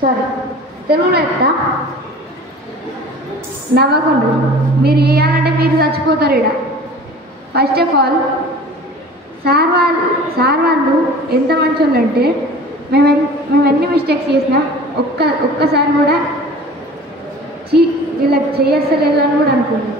Sorry తెలుగులో చెప్తా. నవ్వకుండా మీరు ఇవ్వాలంటే మీరు చచ్చిపోతారు ఇక్కడ. ఫస్ట్ ఆఫ్ ఆల్ సార్ వాళ్ళు ఎంత మంచి వాళ్ళంటే మేము ఎన్ని మిస్టేక్స్ చేసినా ఒక్కసారి కూడా వీళ్ళకి చేయస్తలేదు అని కూడా అనుకున్నాను.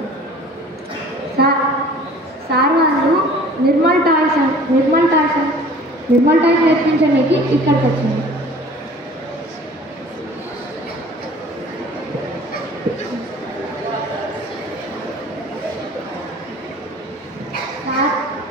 సార్ వాళ్ళు నిర్మల్ టాయ్స్ నేర్పించడానికి ఇక్కడికి వచ్చింది.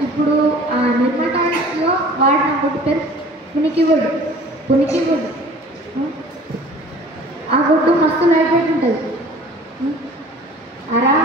ఇప్పుడు ఆ నిర్మల్ టాయ్స్లో వాడిన బొట్టు పేరు పునికి బొడ్డు. ఆ బొట్టు మస్తు లైట్ వెయిట్ ఉంటుంది. అరా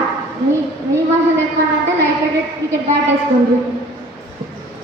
మీ భాషలో ఎక్కాలంటే లైట్ వెయిట్ క్రికెట్ బ్యాట్ వేసుకోండి,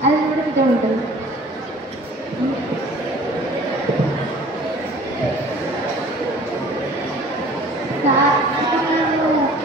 అది కూడా క్రికెట్ ఉంటుంది.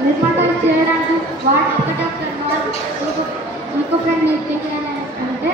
నిర్మల్ టాయ్స్ చేయడానికి వాటి ఇంకో ఫ్రెండ్ అంటే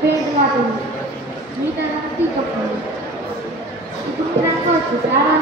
పెయింట్ వాడుతుంది, మీ తర్వాత ఇంకో ఫ్రెండ్. ఇప్పుడు మీరు అనుకోవచ్చు చాలా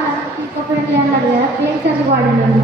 ఇంకో ఫ్రెండ్ అన్నాడు కదా, పెయింట్స్ అది వాడండి.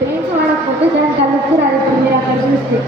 పెయింట్స్ వాడకపోతే దానికి ఆ లుక్ రాదు. మీరు అక్కడ చూస్తే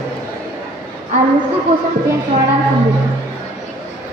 ఆ లుక్ కోసం పెయింట్స్ వాడాల్సింది,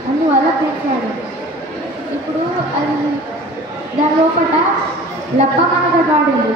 అందువల్ల పెయింట్స్ వాడాలి. ఇప్పుడు అది దాని లోపల లప్పమనగ వాడింది.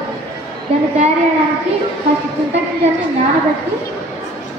దాన్ని తయారు చేయడానికి ఫస్ట్ చింతగింజల్ని నానబెట్టి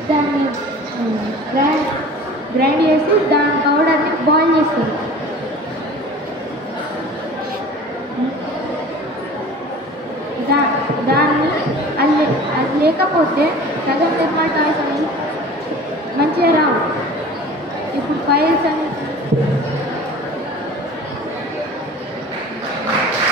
దాన్ని గ్రైండ్ చేసి దాని పౌడర్ని బాయిల్ చేస్తారు. దాన్ని అది లేకపోతే సగం నిర్మల్ టాయ్స్ అని మంచిగా రావు. ఇప్పుడు ఫైల్స్ అని